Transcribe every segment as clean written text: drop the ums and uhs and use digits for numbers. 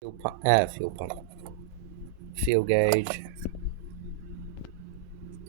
Fuel pump, fuel gauge,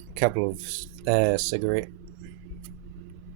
a couple of cigarette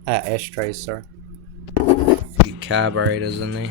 ashtrays, sorry, a few carburetors in there,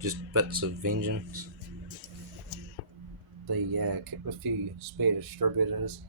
just bits of vengeance. A few spare distributors.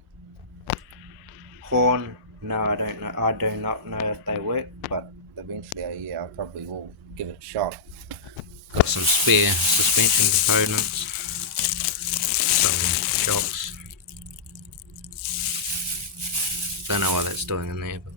Horn, no, I don't know. I do not know if they work, but eventually, I probably will give it a shot. Got some spare suspension components, some shocks. Don't know what that's doing in there, but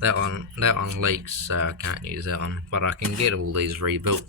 that one leaks, so I can't use that one. But I can get all these rebuilt,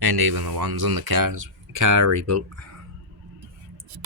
and even the ones in the car rebuilt.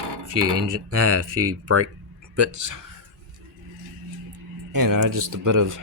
A few brake bits. Just a bit of.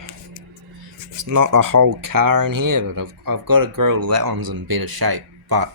It's not a whole car in here, but I've got a grill. That one's in better shape, but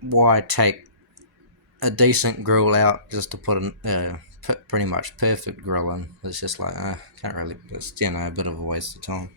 why take a decent grill out just to put pretty much perfect grill in? It's just like can't really. It's a bit of a waste of time.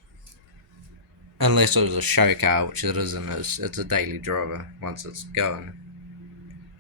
Unless it was a show car, which it isn't. It's a daily driver once it's going.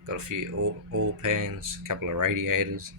Got a few oil pans, a couple of radiators.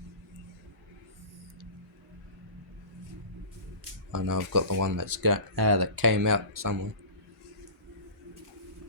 I know I've got the one that came out somewhere.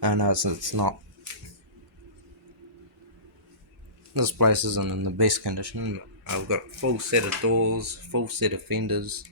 I know it's not. This place isn't in the best condition. I've got a full set of doors, full set of fenders,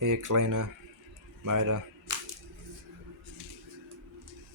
air cleaner, motor,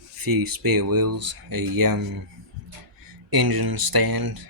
few spare wheels, a engine stand.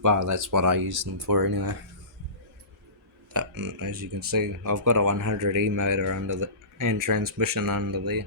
Well, that's what I use them for anyway. As you can see, I've got a 100E motor and transmission under there.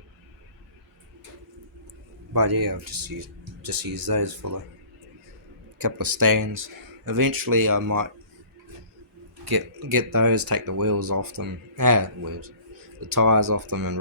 But yeah, I've just used those for a couple of stands. Eventually, I might get those, take the wheels off them, the tires off them, and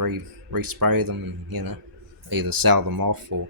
respray them, and either sell them off or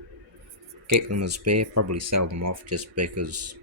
keep them as spare. Probably sell them off just because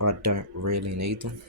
I don't really need them.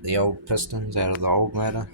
The old pistons out of the old motor.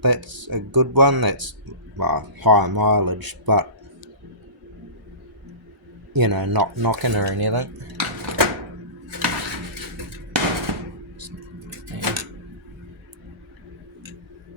That's a good one. That's high mileage, but not knocking or anything.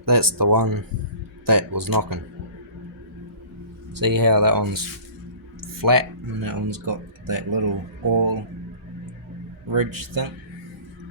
That's the one that was knocking. See how that one's flat and that one's got that little oil ridge thing?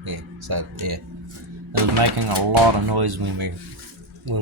Yeah, so yeah. It was making a lot of noise when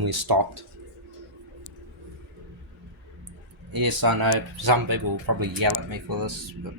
we stopped. Yes, I know some people will probably yell at me for this, but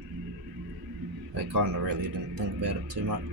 they kind of really didn't think about it too much.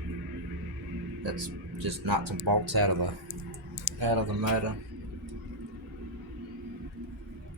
That's just nuts and bolts out of the motor.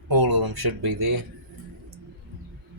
All of them should be there.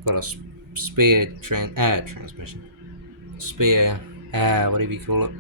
Got a spare transmission. Spare, whatever you call it.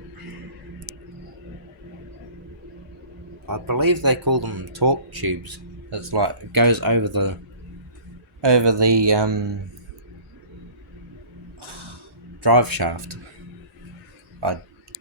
I believe they call them torque tubes. It's like it goes over the drive shaft.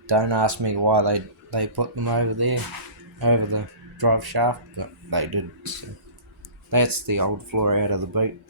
Don't ask me why they put them over there, over the drive shaft, but they did. So that's the old floor out of the boot.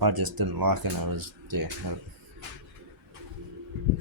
I just didn't like it.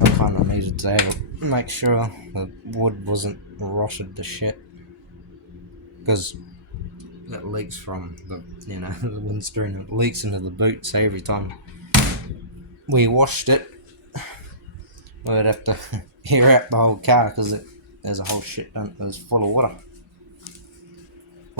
I kind of needed to make sure the wood wasn't rotted to shit, because it leaks from the the windscreen. It leaks into the boot. So every time we washed it, we'd have to air out the whole car because there's a whole shit dump that was full of water.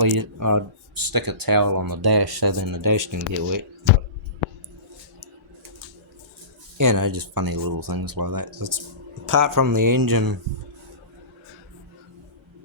I'd stick a towel on the dash so then the dash didn't get wet. But, just funny little things like that. Apart from the engine,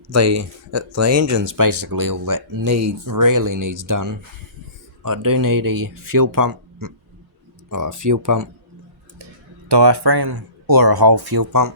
the engine's basically all that really needs done. I do need a fuel pump diaphragm or a whole fuel pump.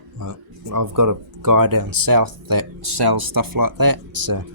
I've got a guy down south that sells stuff like that, so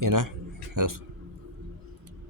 if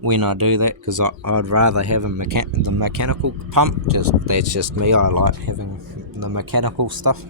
when I do that, because I'd rather have the mechanical pump. That's just me. I like having the mechanical stuff.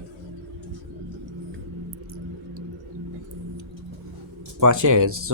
But yeah, it's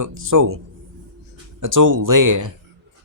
all there,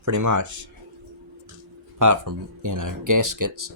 pretty much. Apart from gaskets.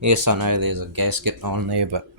Yes, I know there's a gasket on there, but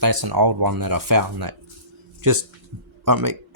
that's an old one that I found that just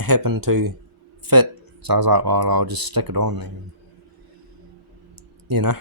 happened to fit. So I was like, well, I'll just stick it on there. You know,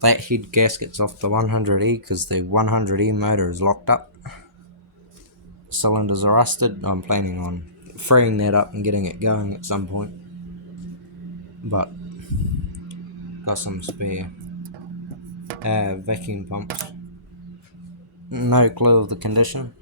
that head gasket's off the 100E because the 100E motor is locked up. Cylinders are rusted. I'm planning on freeing that up and getting it going at some point. But got some spare vacuum pumps. No clue of the condition.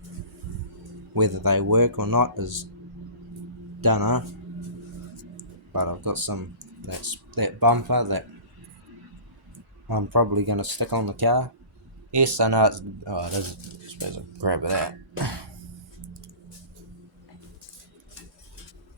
Whether they work or not is don't know. But I've got that bumper that I'm probably going to stick on the car. Yes, I know it's... Oh, it is. I suppose I'll grab that.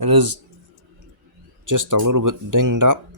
It is just a little bit dinged up.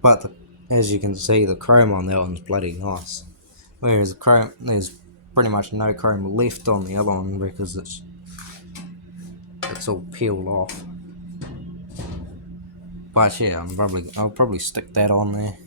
But as you can see, the chrome on that one's bloody nice. Whereas the chrome, there's pretty much no chrome left on the other one because it's all peeled off. But yeah, I'll probably stick that on there.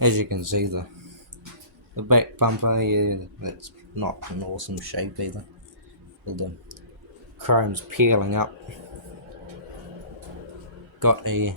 As you can see, the back bumper, yeah, that's not in awesome shape either. The chrome's peeling up. Got a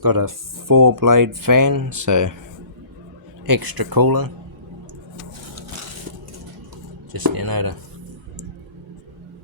got a 4-blade fan, so extra cooling. Just to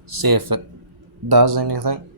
see if it does anything.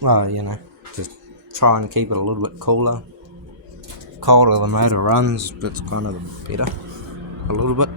Well, just try and keep it a little bit cooler. Colder the motor runs, but it's kind of better a little bit.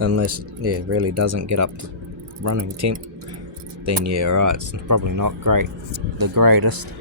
Unless it really doesn't get up to running temp, then yeah, right, it's probably not the greatest.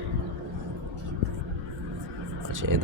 But yeah,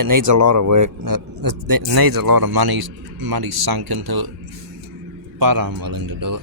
it needs a lot of work. It needs a lot of money sunk into it, but I'm willing to do it.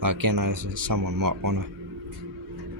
Like, someone might want to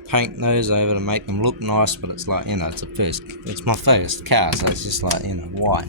paint those over to make them look nice, but it's like, it's my first car, so it's just like, why?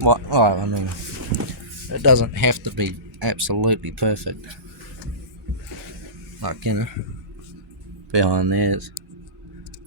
Well, I mean, it doesn't have to be absolutely perfect. Like, behind there,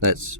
that's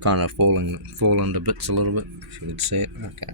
kind of falling to bits a little bit, if you could see it. Okay.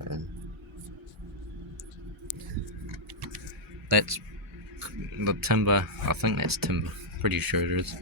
That's the timber. I think that's timber. Pretty sure it is.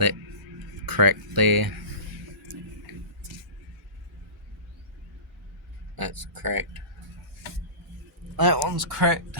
That crack there. That's cracked. That one's cracked.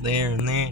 There and there.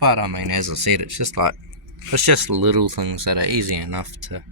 But I mean, as I said, it's just little things that are easy enough to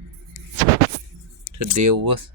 deal with.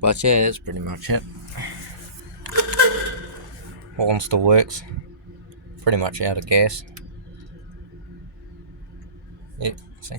But yeah, that's pretty much it. All still works. Pretty much out of gas. Yeah, see.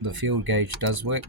The fuel gauge does work.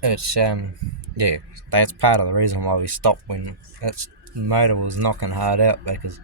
It's yeah, that's part of the reason why we stopped when its motor was knocking hard out, because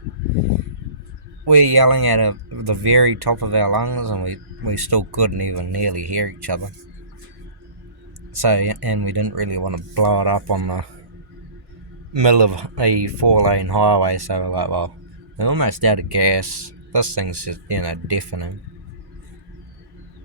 we're yelling at the very top of our lungs and we still couldn't even nearly hear each other. So, and we didn't really want to blow it up on the middle of a 4-lane highway, so we're like, well, we're almost out of gas. This thing's just, deafening.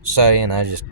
So, just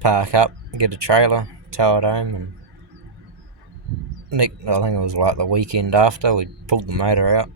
park up, get a trailer, tow it home, and I think it was like the weekend after, we pulled the motor out.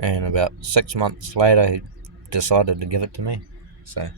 And about 6 months later, he decided to give it to me. So,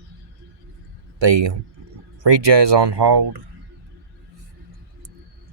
the rejo's on hold.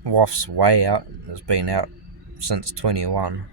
WAF's way out. It's been out since 21.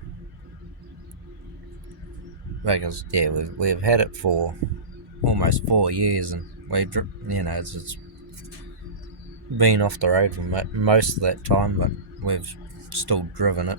Because, yeah, we've had it for almost 4 years, and it's been off the road for most of that time, but we've still driven it.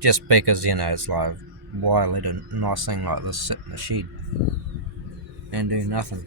Just because, it's like, why let a nice thing like this sit in the shed and do nothing?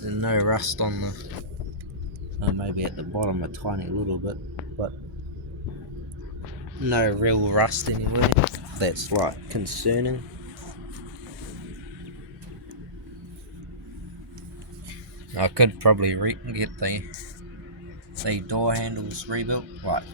There's no rust on the, maybe at the bottom a tiny little bit, but no real rust anywhere. That's like concerning. I could probably get the door handles rebuilt, like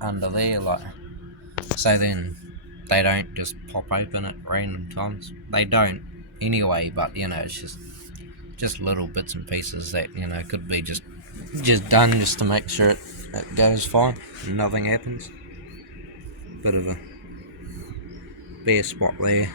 under there, like so then they don't just pop open at random times. They don't anyway, but it's just little bits and pieces that could be just done just to make sure it goes fine and nothing happens. Bit of a bare spot there.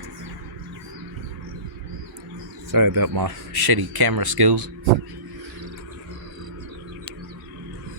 Sorry about my shitty camera skills.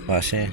But yeah,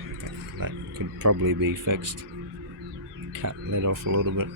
that could probably be fixed. Cut that off a little bit.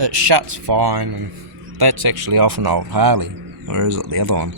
It shuts fine, and that's actually off an old Harley. Or is it the other one?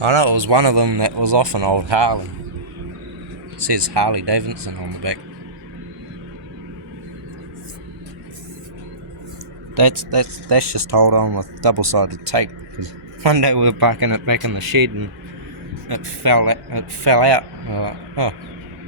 I know it was one of them that was off an old Harley. It says Harley Davidson on the back. That's just hold on with double-sided tape. Because one day we were parking it back in the shed and it fell out. We were like, oh,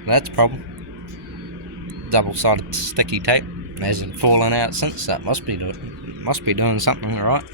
that's a problem. Double-sided sticky tape. It hasn't fallen out since. That must be doing something right.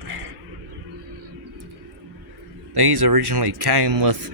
These originally came with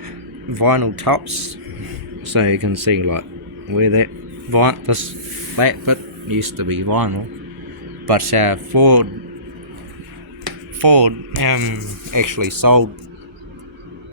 vinyl tops, so you can see like where that bit used to be vinyl. But Ford actually sold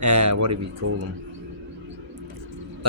what do we call them?